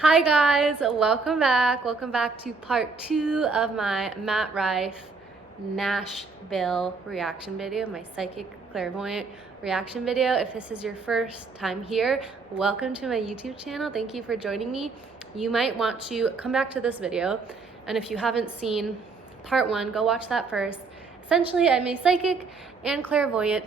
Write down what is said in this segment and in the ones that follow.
Hi guys, welcome back. Welcome back to part 2 of my Matt Rife Nashville reaction video, my psychic clairvoyant reaction video. If this is your first time here, welcome to my YouTube channel. Thank you for joining me. You might want to come back to this video, and if you haven't seen part 1, go watch that first. Essentially, I'm a psychic and clairvoyant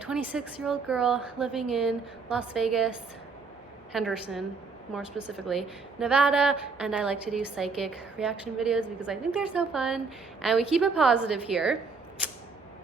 26-year-old girl living in Las Vegas, Henderson, more specifically Nevada, and I like to do psychic reaction videos because I think they're so fun, and we keep it positive here.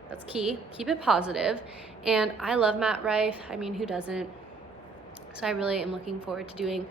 That's key, keep it positive. And I love Matt Rife. I mean, who doesn't? So I really am looking forward to doing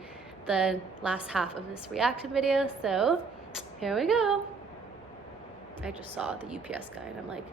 the last half of this reaction video, so here we go. I just saw the UPS guy and I'm like,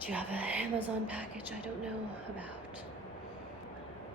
do you have an Amazon package I don't know about?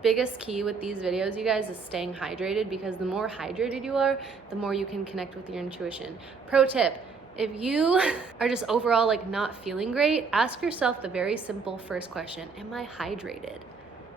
Biggest key with these videos, you guys, is staying hydrated, because the more hydrated you are, the more you can connect with your intuition. Pro tip, if you are just overall like not feeling great, ask yourself the very simple first question: am I hydrated?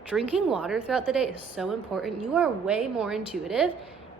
Drinking water throughout the day is so important. You are way more intuitive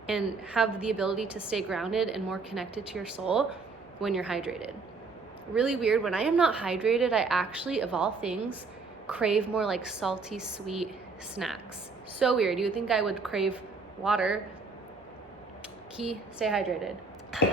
and have the ability to stay grounded and more connected to your soul when you're hydrated. Really weird, when I am not hydrated, I actually, of all things, crave more like salty, sweet snacks. So weird. You would think I would crave water. Key, stay hydrated.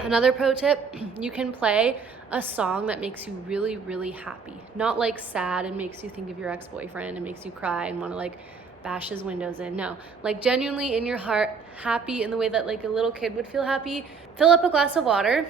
Another pro tip, you can play a song that makes you really, really happy. Not like sad and makes you think of your ex-boyfriend and makes you cry and want to like bash his windows in. No, like genuinely in your heart, happy in the way that like a little kid would feel happy. Fill up a glass of water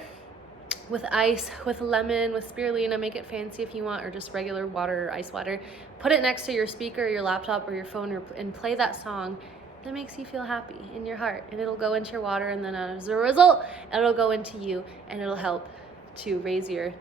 with ice, with lemon, with spirulina, make it fancy if you want, or just regular water or ice water. Put it next to your speaker, your laptop, or your phone, and play that song that makes you feel happy in your heart, and it'll go into your water, and then as a result, it'll go into you, and it'll help to raise your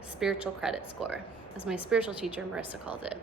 spiritual credit score, as my spiritual teacher, Marissa, called it.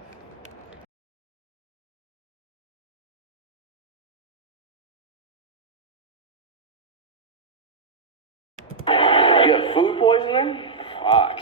You have food poisoning? Fuck.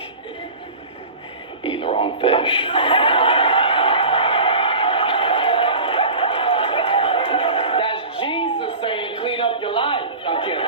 Eating the wrong fish. That's Jesus saying clean up your life. I'm kidding.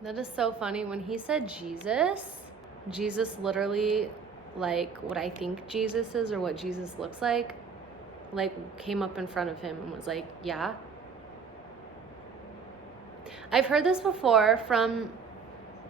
That is so funny. When he said Jesus literally, like what I think Jesus is or what Jesus looks like came up in front of him and was like, yeah. I've heard this before from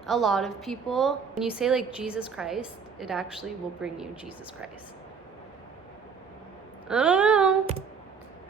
a lot of people. When you say like Jesus Christ, it actually will bring you Jesus Christ. I don't know.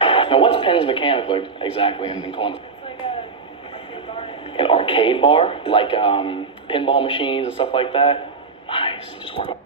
Now, what's Penn's Mechanic exactly in Columbus? It's like An arcade bar? Like pinball machines and stuff like that? Nice. Just work on.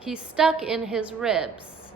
He's stuck in his ribs.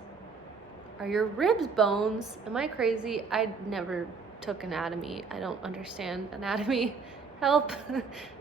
Are your ribs bones? Am I crazy? I never took anatomy. I don't understand anatomy. Help.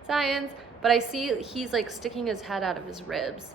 Science. But I see he's like sticking his head out of his ribs.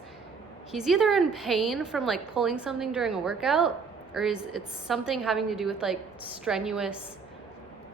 He's either in pain from like pulling something during a workout, or it's something having to do with like strenuous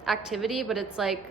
activity. But it's like,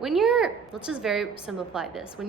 when you're, let's simplify this. When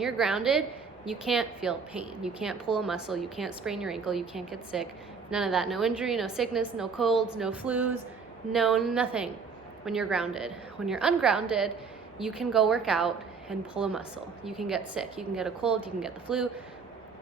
you're grounded, you can't feel pain. You can't pull a muscle. You can't sprain your ankle. You can't get sick. None of that. No injury, no sickness, no colds, no flus, no nothing when you're grounded. When you're ungrounded, you can go work out and pull a muscle. You can get sick. You can get a cold. You can get the flu.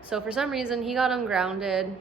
So for some reason, he got ungrounded.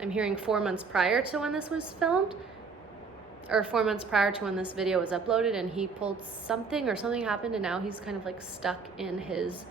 I'm hearing 4 months prior to when this was filmed, or 4 months prior to when this video was uploaded, and he pulled something or something happened, and now he's kind of like stuck in his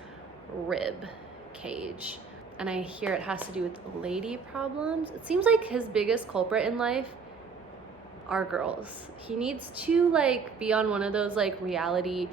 rib cage. And I hear it has to do with lady problems. It seems like his biggest culprit in life are girls. He needs to like be on one of those like reality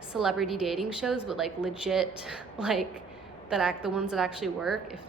celebrity dating shows, but like legit, like the ones that actually work, if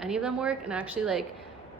any of them work, and actually like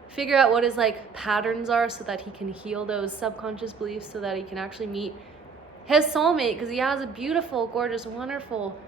figure out what his like patterns are so that he can heal those subconscious beliefs, so that he can actually meet his soulmate, because he has a beautiful, gorgeous, wonderful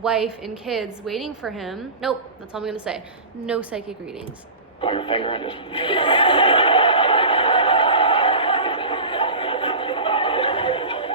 wife and kids waiting for him. Nope, that's all I'm gonna say. No psychic readings. Got your finger in this.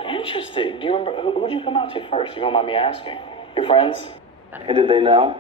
Interesting. Do you remember who'd you come out to first? You don't mind me asking? Your friends? Better. And did they know?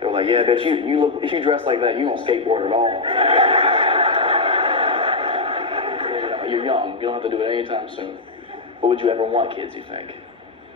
They were like, yeah, bitch, you look, if you dress like that, you don't skateboard at all. You're young. You don't have to do it anytime soon. What would you ever want, kids, you think?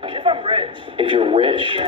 If I'm rich. If you're rich?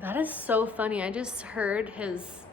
That is so funny. I just heard his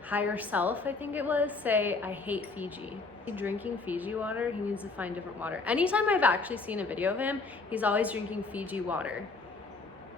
higher self, I think it was, say, I hate Fiji. Drinking Fiji water, he needs to find different water. Anytime I've actually seen a video of him, he's always drinking Fiji water.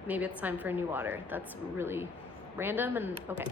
Maybe it's time for a new water. That's really random and okay.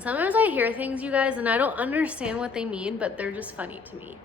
Sometimes I hear things, you guys, and I don't understand what they mean, but they're just funny to me.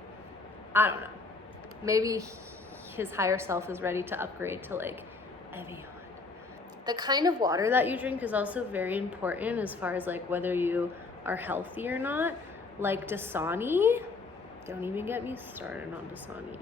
I don't know. Maybe his higher self is ready to upgrade to like Evian. The kind of water that you drink is also very important as far as like whether you are healthy or not. Like Dasani, don't even get me started on Dasani.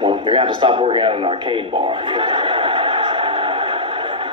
Well, you're gonna have to stop working at an arcade bar.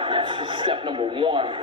That's step number one.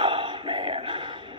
Oh, man.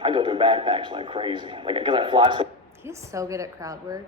I go through backpacks like crazy. Like, because I fly so... He's so good at crowd work.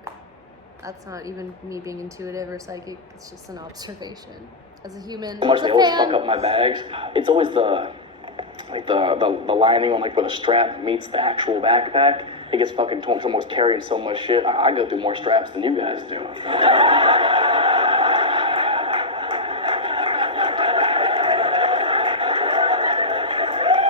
That's not even me being intuitive or psychic. It's just an observation. As a human, much as a they always fan, fuck up my bags. It's always the lining on like where the strap meets the actual backpack. It gets fucking torn. Someone's carrying so much shit. I go through more straps than you guys do. I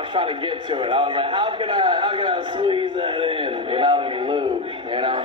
was trying to get to it. I was like, how can I squeeze that in without any lube, you know?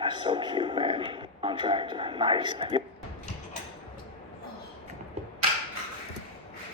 That's so cute, man. Contractor, nice.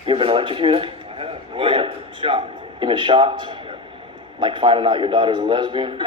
You ever been electrocuted? I have. Well, shocked. You been shocked? Like finding out your daughter's a lesbian?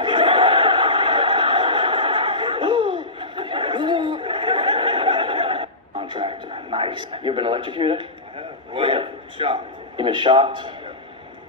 Contractor, nice. You ever been electrocuted? I have. Well, shocked. You been shocked?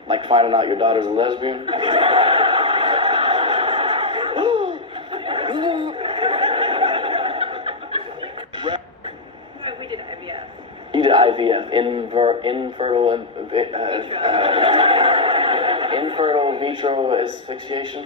Like finding out your daughter's a lesbian? We did IVF. You did IVF, infertile vitro asphyxiation.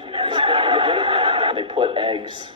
They put eggs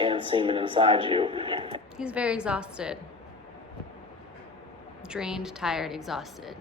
and semen inside you. he's very exhausted. Drained, tired, exhausted.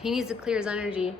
He needs to clear his energy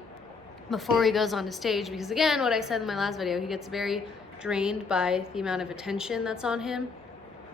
before he goes on to stage because again, what I said in my last video, he gets very drained by the amount of attention that's on him,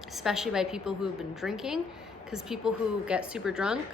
especially by people who have been drinking, because people who get super drunk,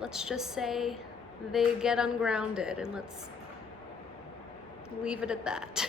let's just say they get ungrounded, and let's leave it at that.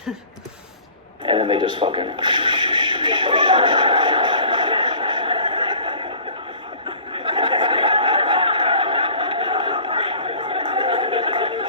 And then they just fucking...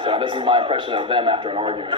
So this is my impression of them after an argument.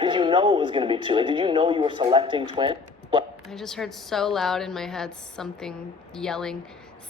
Did you know it was going to be two? Like, did you know you were selecting twin? I just heard so loud in my head something yelling,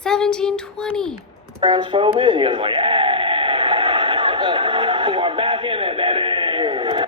1720. Transphobia? And you guys are like, yeah! We're back in it, baby!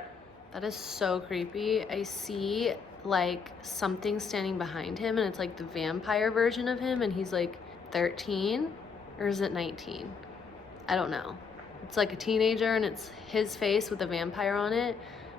That is so creepy. I see like something standing behind him and it's like the vampire version of him and he's like 13 or is it 19? I don't know. It's like a teenager and it's his face with a vampire on it,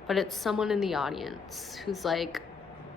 but it's someone in the audience who's like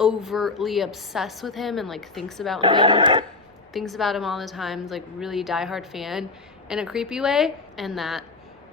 overtly obsessed with him and like thinks about him all the time, is like really diehard fan in a creepy way, and that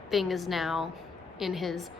thing is now in his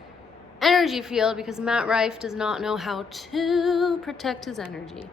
energy field because Matt Rife does not know how to protect his energy.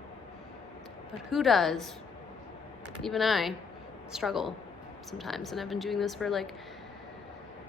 But who does? Even I struggle sometimes, and I've been doing this for like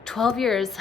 12 years.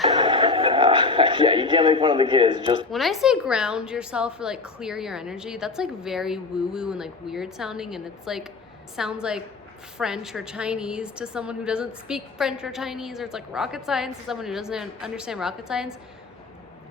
Yeah, you can't make fun of the kids. Just When I say ground yourself or like clear your energy, that's like very woo-woo and like weird sounding, and it's like sounds like French or Chinese to someone who doesn't speak French or Chinese, or it's like rocket science to someone who doesn't understand rocket science.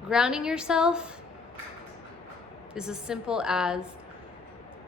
Grounding yourself is as simple as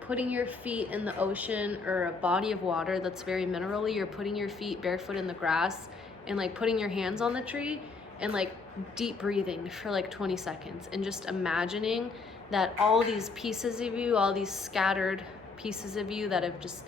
putting your feet in the ocean or a body of water that's very minerally, or putting your feet barefoot in the grass and like putting your hands on the tree and like deep breathing for like 20 seconds and just imagining that all these pieces of you, all these scattered pieces of you that have just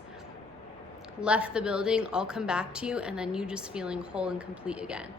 left the building all come back to you, and then you just feeling whole and complete again.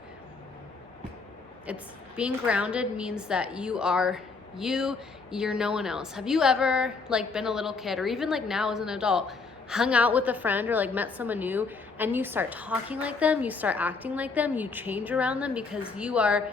It's being grounded means that you are you, you're no one else. Have you ever like been a little kid, or even like now as an adult, hung out with a friend or like met someone new and you start talking like them, you start acting like them, you change around them because you are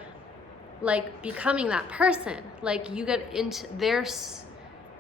like becoming that person. Like you get into their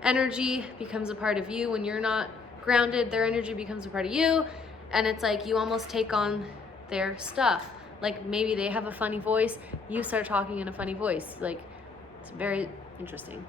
energy becomes a part of you. When you're not grounded, their energy becomes a part of you, and it's like you almost take on their stuff. Like maybe they have a funny voice, you start talking in a funny voice. Like it's very interesting.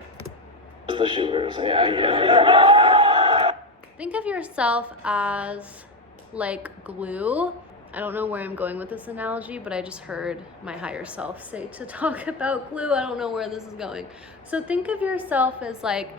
The shooters, yeah, I get it. Think of yourself as like glue. I don't know where I'm going with this analogy, but I just heard my higher self say to talk about glue. I don't know where this is going. So think of yourself as like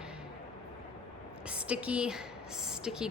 sticky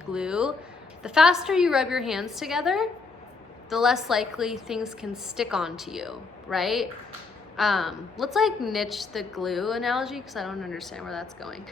glue. The faster you rub your hands together, the less likely things can stick onto you, right? Let's like niche the glue analogy because I don't understand where that's going.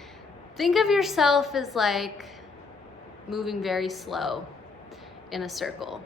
Think of yourself as like moving very slow in a circle.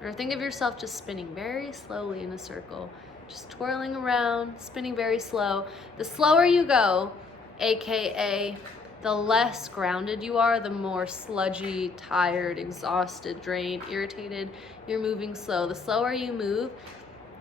Or think of yourself just spinning very slowly in a circle, just twirling around, spinning very slow. The slower you go, AKA the less grounded you are, the more sludgy, tired, exhausted, drained, irritated you're moving slow. The slower you move,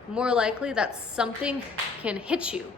more likely that something can hit you.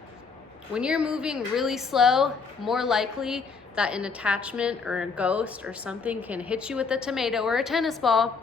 When you're moving really slow, more likely that an attachment or a ghost or something can hit you with a tomato or a tennis ball.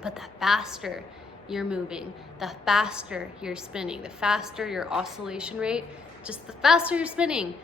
But the faster you're moving, the faster you're spinning, the faster your oscillation rate, just the faster you're spinning,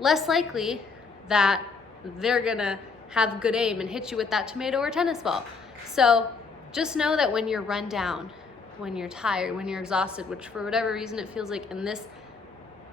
less likely that they're gonna have good aim and hit you with that tomato or tennis ball. So just know that when you're run down, when you're tired, when you're exhausted, which for whatever reason it feels like in this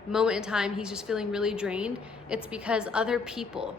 moment in time he's just feeling really drained, it's because other people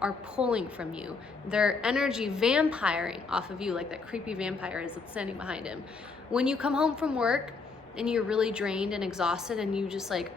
are pulling from you. Their energy vampiring off of you, like that creepy vampire is standing behind him. When you come home from work and you're really drained and exhausted and you just like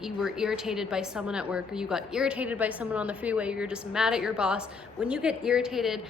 you were irritated by someone at work, or you got irritated by someone on the freeway, you're just mad at your boss. When you get irritated,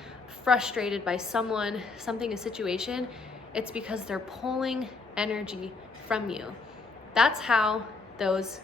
frustrated by someone, something, a situation, it's because they're pulling energy from you. That's how those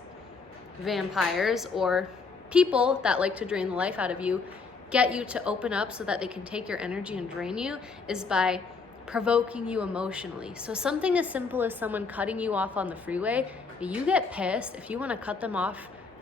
vampires or people that like to drain the life out of you get you to open up so that they can take your energy and drain you, is by provoking you emotionally. So something as simple as someone cutting you off on the freeway, you get pissed, if you want to cut them off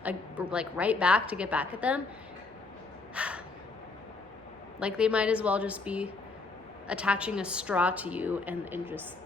like right back to get back at them, like they might as well just be attaching a straw to you and just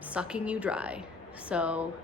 sucking you dry. So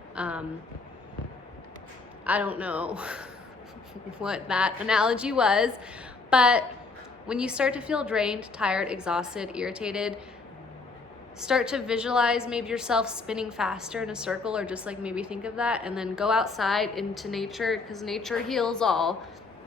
I don't know what that analogy was, but when you start to feel drained, tired, exhausted, irritated, start to visualize maybe yourself spinning faster in a circle, or just like maybe think of that, and then go outside into nature, because nature heals all.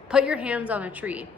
Put your hands on a tree,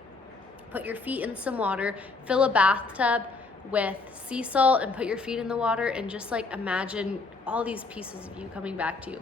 put your feet in some water, fill a bathtub with sea salt and put your feet in the water, and just like imagine all these pieces of you coming back to you.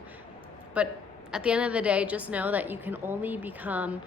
But at the end of the day, just know that you can only become,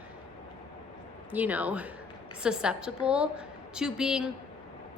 susceptible to being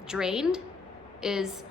drained is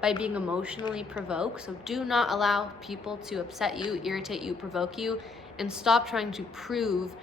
by being emotionally provoked. So do not allow people to upset you, irritate you, provoke you, and stop trying to prove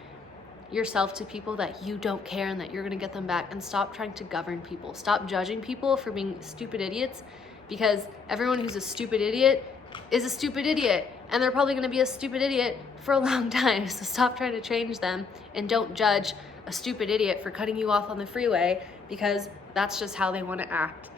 yourself to people that you don't care and that you're gonna get them back, and stop trying to govern people. Stop judging people for being stupid idiots, because everyone who's a stupid idiot is a stupid idiot, and they're probably gonna be a stupid idiot for a long time. So stop trying to change them, and don't judge a stupid idiot for cutting you off on the freeway, because that's just how they want to act,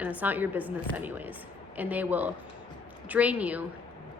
and it's not your business anyways. And they will drain you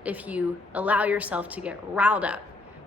if you allow yourself to get riled up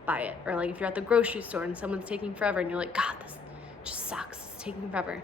by it. Or like if you're at the grocery store and someone's taking forever and you're like, God, this just sucks, it's taking forever.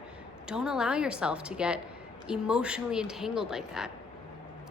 Don't allow yourself to get emotionally entangled like that.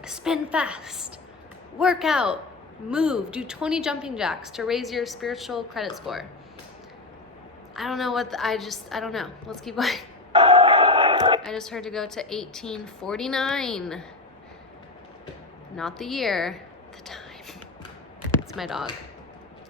Spin fast, work out, move, do 20 jumping jacks to raise your spiritual credit score. I don't know I don't know. Let's keep going. I just heard to go to 1849. Not the year, the time. It's my dog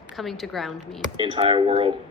coming to ground me. The entire world.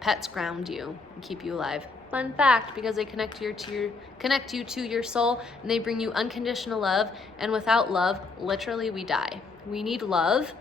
Pets ground you and keep you alive. Fun fact, because they connect you to your soul, and they bring you unconditional love. And without love, literally we die. We need love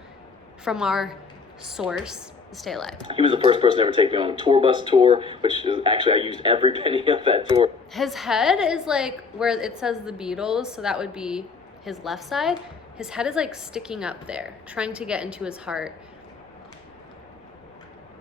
from our source, stay alive. He was the first person to ever take me on a tour bus tour, which is actually, I used every penny of that tour. His head is like where it says the Beatles, so that would be his left side. His head is like sticking up there, trying to get into his heart.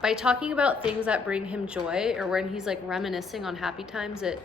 By talking about things that bring him joy, or when he's like reminiscing on happy times, it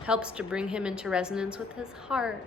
helps to bring him into resonance with his heart.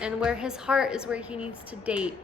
And where his heart is where he needs to date,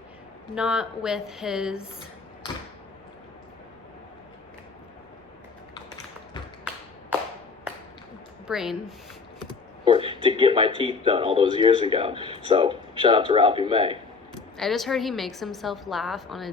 not with his brain. Or to get my teeth done all those years ago. So shout out to Ralphie May. I just heard he makes himself laugh on a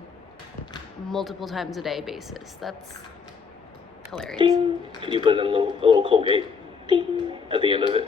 multiple times a day basis. That's hilarious. Ding. Can you put in a little Colgate? Ding. At the end of it.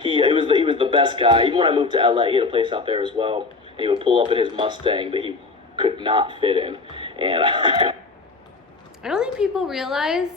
He was the best guy. Even when I moved to LA, he had a place out there as well. And he would pull up in his Mustang that he could not fit in. And I don't think people realize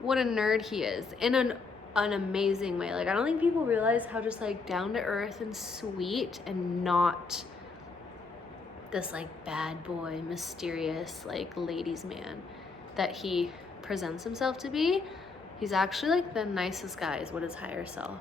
what a nerd he is in an amazing way. Like, I don't think people realize how just like down to earth and sweet and not this like bad boy, mysterious, like ladies man that he presents himself to be. He's actually like the nicest guy is what his higher self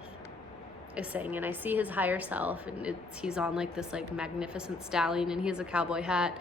is saying. And I see his higher self, and he's on like this like magnificent stallion, and he has a cowboy hat,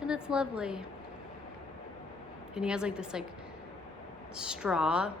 and it's lovely. And he has like this like straw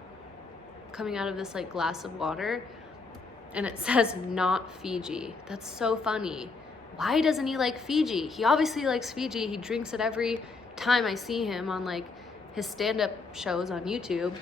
coming out of this like glass of water, and it says not Fiji. That's so funny. Why doesn't he like Fiji? He obviously likes Fiji. He drinks it every time I see him on like his stand-up shows on YouTube.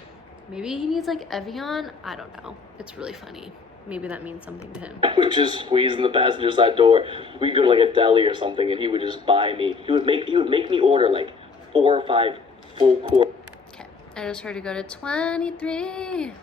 Maybe he needs like Evian. I don't know. It's really funny. Maybe that means something to him. I would just squeeze in the passenger side door. We'd go to like a deli or something, and he would just buy me. He would make me order like 4 or 5 full quarters. Okay, I just heard to go to 23.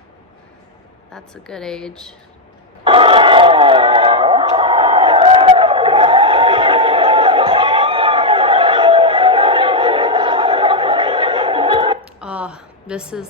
That's a good age. Oh, this is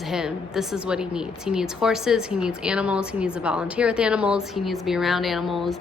him. This is what he needs. He needs horses, he needs animals, he needs to volunteer with animals, he needs to be around animals.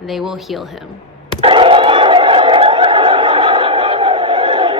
They will heal him.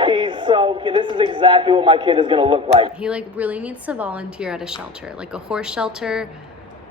He's so cute. This is exactly what my kid is gonna look like. He like really needs to volunteer at a shelter, like a horse shelter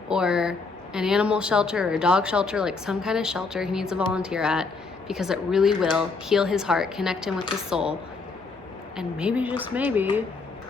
or an animal shelter or a dog shelter, like some kind of shelter he needs to volunteer at, because it really will heal his heart, connect him with his soul, and maybe, just maybe,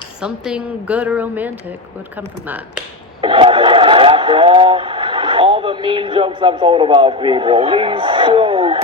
something good or romantic would come from that. After all the mean jokes I've told about people, he's so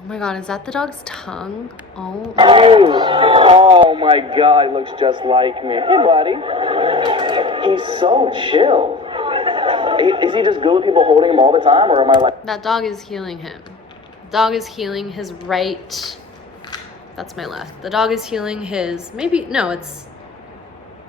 Oh my god, is that the dog's tongue? Oh. cute. Oh my god, he looks just like me. Hey, buddy. He's so chill. Is he just good with people holding him all the time, or am I like... That dog is healing him. The dog is healing his right... That's my left. The dog is healing his... Maybe... No, it's...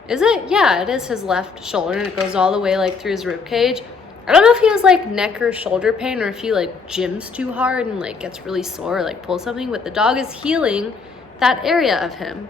Is it? Yeah, it is his left shoulder, and it goes all the way like through his rib cage. I don't know if he has like neck or shoulder pain, or if he like gyms too hard and like gets really sore or like pulls something, but the dog is healing that area of him.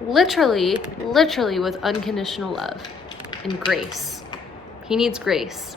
Literally with unconditional love and grace. He needs grace.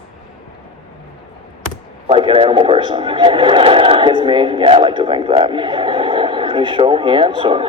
like an animal person? It's me? Yeah, I like to think that. He's so handsome.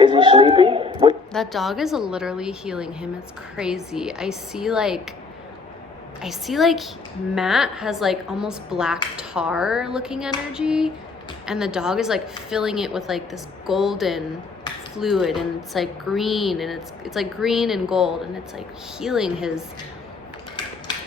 Is he sleepy? What? That dog is literally healing him. It's crazy. I see like Matt has like almost black tar looking energy, and the dog is like filling it with like this golden fluid, and it's like green, and it's like green and gold, and it's like healing his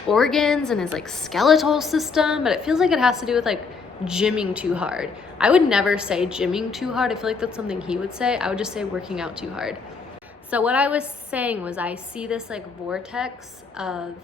organs and his like skeletal system. But it feels like it has to do with like gymming too hard. I would never say gymming too hard. I feel like that's something he would say. I would just say working out too hard. So what I was saying was, I see this like vortex of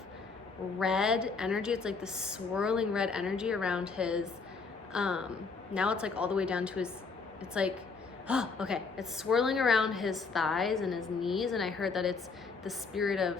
red energy. It's like this swirling red energy around his now it's like all the way down to his, it's like, oh, okay, it's swirling around his thighs and his knees, and I heard that it's the spirit of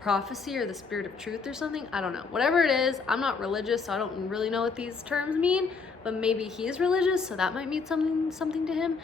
prophecy or the spirit of truth or something. I don't know, whatever it is. I'm not religious, so I don't really know what these terms mean, but maybe he's religious, so that might mean something to him.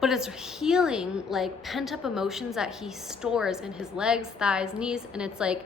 But it's healing like pent up emotions that he stores in his legs, thighs, knees, and it's like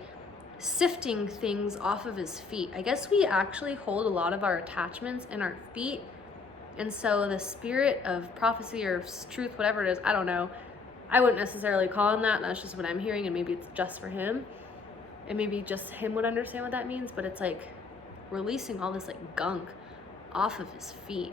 sifting things off of his feet. I guess we actually hold a lot of our attachments in our feet. And so the spirit of prophecy or truth, whatever it is, I don't know. I wouldn't necessarily call him that. That's just what I'm hearing, and maybe it's just for him. And maybe just him would understand what that means, but it's like releasing all this like gunk off of his feet.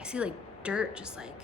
I see like dirt, just like,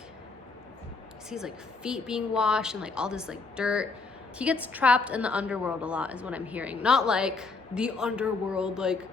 I see his like feet being washed and like all this like dirt. He gets trapped in the underworld a lot is what I'm hearing. Not like the underworld, like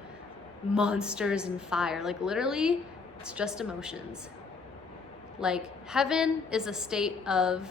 monsters and fire. Like literally, it's just emotions. Like heaven is a state of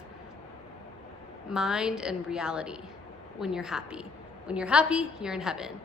mind and reality when you're happy. When you're happy, you're in heaven.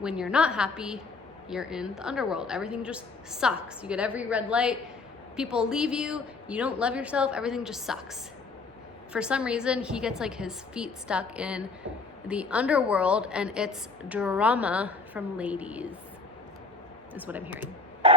When you're not happy, you're in the underworld. Everything just sucks. You get every red light. People leave you. You don't love yourself. Everything just sucks. For some reason, he gets like his feet stuck in the underworld, and it's drama from ladies, is what I'm hearing. Oh,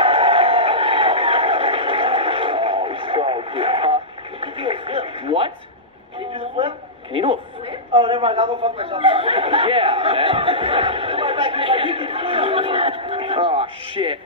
so good, huh? You can do a flip. What? Can you do the flip? Can you do a flip? Oh, never mind. I'll go fuck myself. Yeah, man. You can flip. Oh, shit.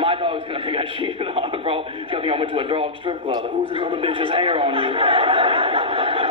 My dog's gonna think I cheated on him, bro. He's gonna think I went to a dog strip club. Who's this other bitch's hair on you?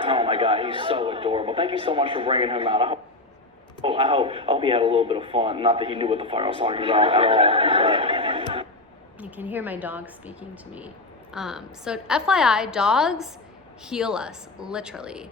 Oh my god, he's so adorable. Thank you so much for bringing him out. I hope he had a little bit of fun. Not that he knew what the fuck I was talking about at all. But... You can hear my dog speaking to me. So FYI, dogs heal us, literally.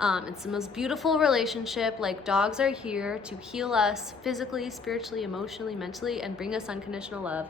It's the most beautiful relationship. Like, dogs are here to heal us physically, spiritually, emotionally, mentally, and bring us unconditional love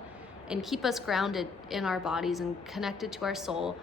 and keep us grounded in our bodies and connected to our soul.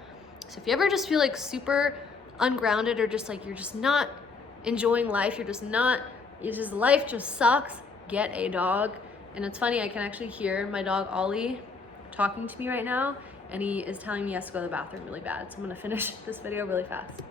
So if you ever just feel like super ungrounded, or just like you're just not enjoying life, life just sucks, get a dog. And it's funny, I can actually hear my dog Ollie talking to me right now, and he is telling me he has to go to the bathroom really bad. So I'm gonna finish this video really fast.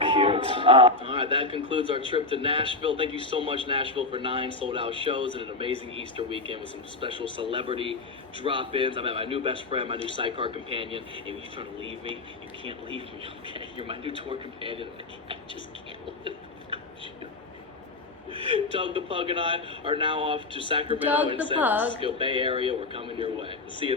Cute. All right, that concludes our trip to Nashville. Thank you so much, Nashville, for 9 sold-out shows and an amazing Easter weekend with some special celebrity drop-ins. I met my new best friend, my new sidecar companion. And if you're trying to leave me, you can't leave me, okay? You're my new tour companion. I just can't live without you. Doug the Pug and I are now off to Sacramento and San Francisco Bay Area. We're coming your way. See you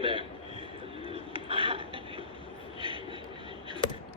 there.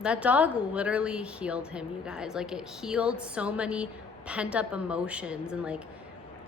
That dog literally healed him, you guys. Like, it healed so many pent-up emotions, and like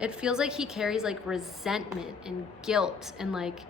it feels like he carries like resentment and guilt and like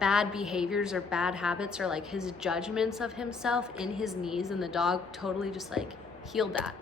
bad behaviors or bad habits or like his judgments of himself in his knees, and the dog totally just like healed that.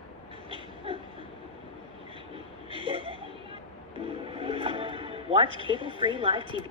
Watch cable-free live TV.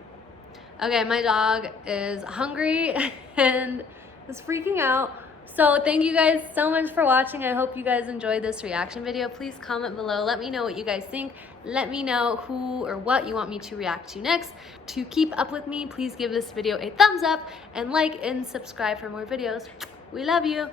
Okay, my dog is hungry and is freaking out. So thank you guys so much for watching. I hope you guys enjoyed this reaction video. Please comment below. Let me know what you guys think. Let me know who or what you want me to react to next. To keep up with me, please give this video a thumbs up and like and subscribe for more videos. We love you.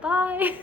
Bye.